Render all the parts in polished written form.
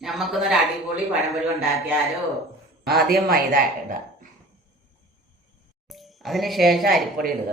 നമുക്കൊന്നൊരു അടിപൊളി പഴംപൊരി ഉണ്ടാക്കിയാലോ. ആദ്യം മൈദ ഇടുക, അതിനുശേഷം അരിപ്പൊടി ഇടുക,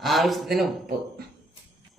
ആവശ്യത്തിന് ഉപ്പ്,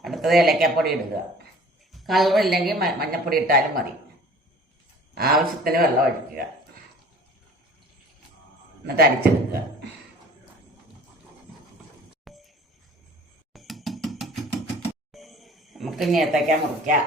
അടുത്തത് ഏലക്കപ്പൊടി ഇടുക. കളറില്ലെങ്കിൽ മഞ്ഞൾപ്പൊടി ഇട്ടാലും മതി. ആവശ്യത്തിന് വെള്ളം ഒഴിക്കുക, എന്നിട്ട് അടിച്ചെടുക്കുക. നമുക്ക് ഇനി ഏത്തയ്ക്ക മുറിക്കാം.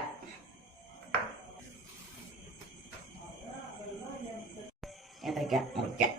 ഏത്തയ്ക്ക മുറിക്കാം.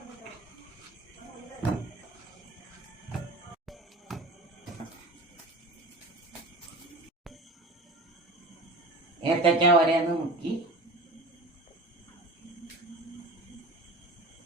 ഏത്തയ്ക്ക ഒരേന്ന് മുക്കി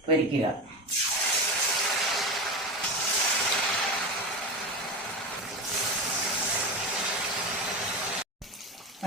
പൊരിക്കുക.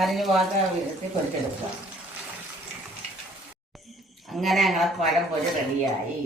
അരിഞ്ഞു പോകാത്ത വിധത്തിൽ പൊരിച്ചെടുക്കുക. അങ്ങനെ ഞങ്ങളെ പഴംപൊരി റെഡിയായി.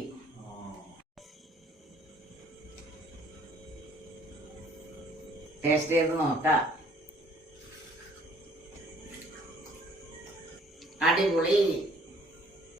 ടേസ്റ്റ് ചെയ്ത് നോക്കാം. അടിപൊളി.